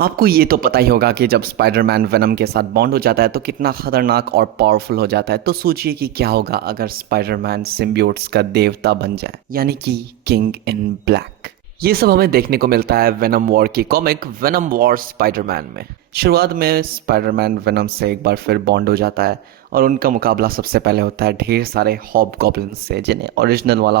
आपको ये तो पता ही होगा कि जब स्पाइडरमैन वेनम के साथ बॉन्ड हो जाता है तो कितना खतरनाक और पावरफुल हो जाता है। तो सोचिए कि क्या होगा अगर स्पाइडरमैन सिम्बियोट्स का देवता बन जाए, यानी कि किंग इन ब्लैक। ये सब हमें देखने को मिलता है वेनम वॉर की कॉमिक वेनम वॉर स्पाइडरमैन में। शुरुआत में स्पाइडरमैन वेनम से एक बार फिर बॉन्ड हो जाता है और उनका मुकाबला सबसे पहले होता है ढेर सारे हॉबगॉब्लिन से, जिन्हें ओरिजिनल वाला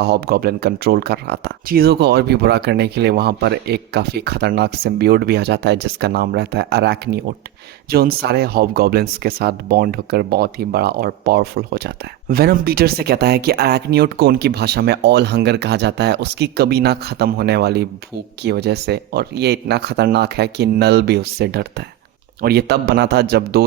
हॉबगॉब्लिन कंट्रोल कर रहा था। चीज़ों को और भी बुरा करने के लिए वहाँ पर एक काफ़ी खतरनाक सिम्बियोट भी आ जाता है जिसका नाम रहता है अराक्नियोट, जो उन सारे हॉबगॉब्लिन्स के साथ बॉन्ड होकर बहुत ही बड़ा और पावरफुल हो जाता है। वेनम पीटर से कहता है कि अराक्नियोट को उनकी भाषा में ऑल हंगर कहा जाता है, उसकी कभी ना ख़त्म होने वाली भूख की वजह से, और ये इतना खतरनाक है कि नल भी उससे डरता है। और ये तब बना था जब दो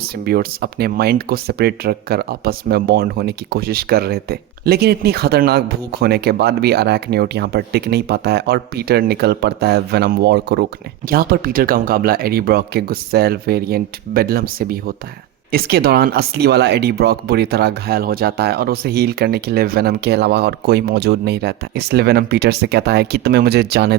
सिम्बियोट्स अपने माइंड को सेपरेट रखकर आपस में बॉन्ड होने की कोशिश कर रहे थे। लेकिन इतनी खतरनाक भूख होने के बाद भी अराक्नियोट यहाँ पर टिक नहीं पाता है और पीटर निकल पड़ता है वेनम वॉर को रोकने। यहाँ पर पीटर का मुकाबला एडी ब्रॉक के गुस्सैल वेरिएंट बेडलम से भी होता है। इसके दौरान असली वाला एडी ब्रॉक बुरी तरह घायल हो जाता है और उसे हील करने के लिए वेनम के अलावा और कोई मौजूद नहीं रहता। इसलिए वेनम पीटर से कहता है कि तुम्हें मुझे जाने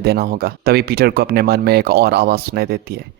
देना होगा। तभी पीटर को अपने मन में एक और आवाज़ सुनाई देती है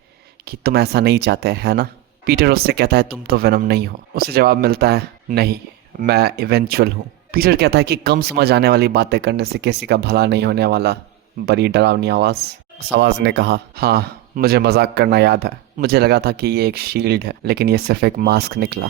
कि तुम ऐसा नहीं चाहते, है ना। पीटर उससे कहता है तुम तो वेनम नहीं हो। उसे जवाब मिलता है नहीं, मैं इवेंचुअल हूँ। पीटर कहता है कि कम समझ आने वाली बातें करने से किसी का भला नहीं होने वाला। बड़ी डरावनी आवाज़। उस आवाज़ ने कहा, हाँ मुझे मजाक करना याद है, मुझे लगा था कि ये एक शील्ड है, लेकिन ये सिर्फ एक मास्क निकला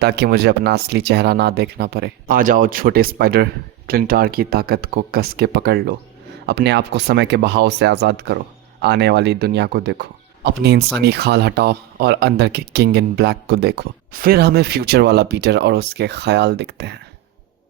ताकि मुझे अपना असली चेहरा ना देखना पड़े। आ जाओ छोटे स्पाइडर, क्लिंटार की ताकत को कस के पकड़ लो, अपने आप को समय के बहाव से आज़ाद करो, आने वाली दुनिया को देखो, अपनी इंसानी खाल हटाओ और अंदर के किंग इन ब्लैक को देखो। फिर हमें फ्यूचर वाला पीटर और उसके ख्याल दिखते हैं,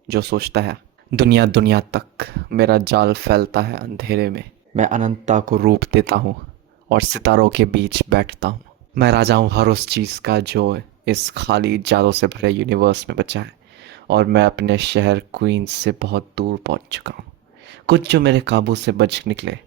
जो सोचता है दुनिया दुनिया तक मेरा जाल फैलता है अंधेरे में, मैं अनंतता को रूप देता हूँ और सितारों के बीच बैठता हूँ। मैं राजा हूँ हर उस चीज़ का जो इस खाली जालों से भरे यूनिवर्स में बचा है, और मैं अपने शहर क्वींस से बहुत दूर पहुँच चुका हूँ। कुछ जो मेरे काबू से बच निकले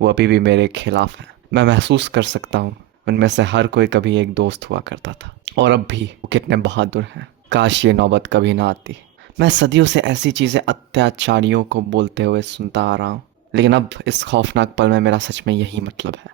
वो अभी भी मेरे खिलाफ हैं। मैं महसूस कर सकता हूँ उनमें से हर कोई कभी एक दोस्त हुआ करता था, और अब भी वो कितने बहादुर हैं। काश ये नौबत कभी ना आती। मैं सदियों से ऐसी चीज़ें अत्याचारियों को बोलते हुए सुनता आ रहा हूँ, लेकिन अब इस खौफनाक पल में मेरा सच में यही मतलब है।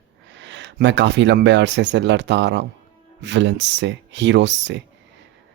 मैं काफ़ी लंबे अरसे से लड़ता आ रहा हूँ, विलन्स से, हीरोज से,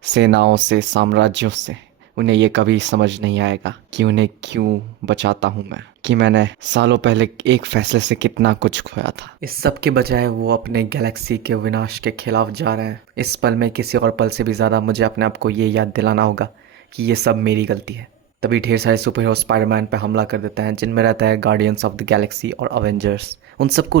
सेनाओं से, साम्राज्यों से। उन्हें ये कभी समझ नहीं आएगा कि उन्हें क्यों बचाता हूँ मैं, कि मैंने सालों पहले एक फैसले से कितना कुछ खोया था। इस सब के बजाय वो अपने गैलेक्सी के विनाश के खिलाफ जा रहे हैं। इस पल में किसी और पल से भी ज़्यादा मुझे अपने आप को ये याद दिलाना होगा कि ये सब मेरी गलती है। तभी ढेर सारे सुपर हीरो स्पाइडरमैन पे हमला कर देते हैं, जिनमें रहता है गार्डियंस ऑफ द गैलेक्सी और अवेंजर्स। उन सबको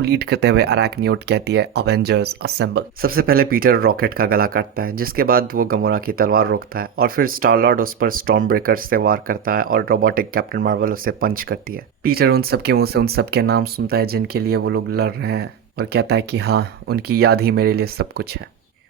लीड करते हुए अराक्नियोट कहती है अवेंजर्स असेंबल। सबसे पहले पीटर रॉकेट का गला काटता है, जिसके बाद वो गमोरा की तलवार रोकता है, और फिर स्टार लॉर्ड उस पर स्टॉर्म ब्रेकर से वार करता है और रोबोटिक कैप्टन मार्वल उसे पंच करती है। पीटर उन सबके मुंह से उन सबके नाम सुनता है जिनके लिए वो लोग लड़ रहे हैं, और कहता है कि हाँ, उनकी याद ही मेरे लिए सब कुछ है,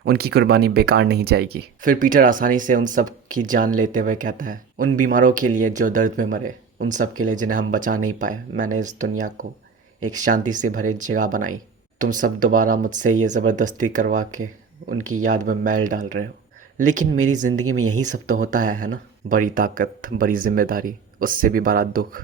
उनकी कुर्बानी बेकार नहीं जाएगी। फिर पीटर आसानी से उन सब की जान लेते हुए कहता है, उन बीमारों के लिए जो दर्द में मरे, उन सब के लिए जिन्हें हम बचा नहीं पाए, मैंने इस दुनिया को एक शांति से भरे जगह बनाई। तुम सब दोबारा मुझसे ये ज़बरदस्ती करवा के उनकी याद में मैल डाल रहे हो, लेकिन मेरी ज़िंदगी में यही सब तो होता है ना। बड़ी ताकत, बड़ी जिम्मेदारी, उससे भी बड़ा दुख।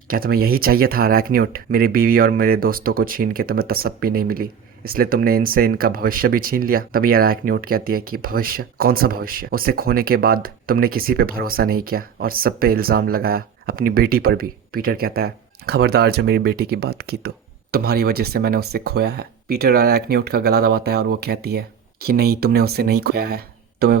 क्या तुम्हें यही चाहिए था अराक्नियोट? मेरी बीवी और मेरे दोस्तों को छीन के तुम्हें तसल्ली नहीं मिली, इसलिए तुमने इनसे इनका भविष्य भी छीन लिया। तभी अराक्नियोट कहती है कि भविष्य? कौन सा भविष्य? उसे खोने के बाद तुमने किसी पे भरोसा नहीं किया और सब पे इल्ज़ाम लगाया, अपनी बेटी पर भी। पीटर कहता है, खबरदार जो मेरी बेटी की बात की तो तुम्हारी वजह से मैंने उससे खोया है। पीटर अराक्नियोट का गला दबाता है और वो कहती है कि नहीं, तुमने उससे नहीं खोया है, तुम्हें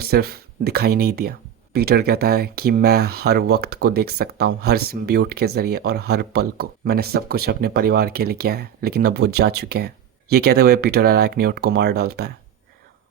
सिर्फ दिखाई नहीं दिया। पीटर कहता है कि मैं हर वक्त को देख सकता हूँ, हर सिम्बियोट के ज़रिए और हर पल को। मैंने सब कुछ अपने परिवार के लिए किया है, लेकिन अब वो जा चुके हैं। ये कहते हुए पीटर अराक्नियोट को मार डालता है,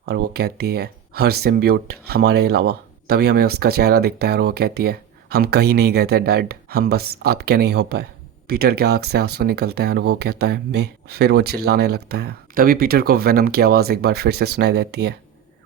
और वो कहती है, हर सिम्बियोट हमारे अलावा। तभी हमें उसका चेहरा दिखता है और वो कहती है, हम कहीं नहीं गए थे डैड, हम बस आपके नहीं हो पाए। पीटर के आँख से आंसू निकलते हैं और वो कहता है, मैं। फिर वो चिल्लाने लगता है। तभी पीटर को वेनम की आवाज़ एक बार फिर से सुनाई देती है।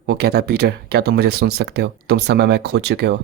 वो कहता है, पीटर क्या तुम मुझे सुन सकते हो? तुम समय में खो चुके हो,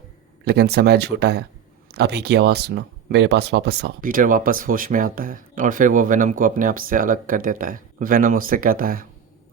लेकिन समय झूठा है। अभी की आवाज़ सुनो, मेरे पास वापस आओ। पीटर वापस होश में आता है और फिर वो वेनम को अपने आप से अलग कर देता है। वेनम उससे कहता है,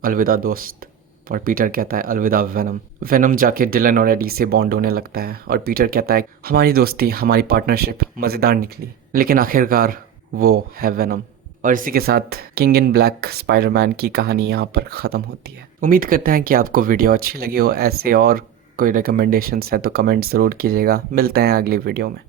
अलविदा दोस्त, और पीटर कहता है, अलविदा वेनम। वेनम जाके डिलन और एडी से बॉन्ड होने लगता है और पीटर कहता है, हमारी दोस्ती, हमारी पार्टनरशिप मज़ेदार निकली, लेकिन आखिरकार वो है वेनम। और इसी के साथ किंग इन ब्लैक स्पाइडरमैन की कहानी यहाँ पर ख़त्म होती है। उम्मीद करते हैं कि आपको वीडियो अच्छी लगी हो। ऐसे और कोई रिकमेंडेशंस है तो कमेंट ज़रूर कीजिएगा। मिलते हैं अगली वीडियो में।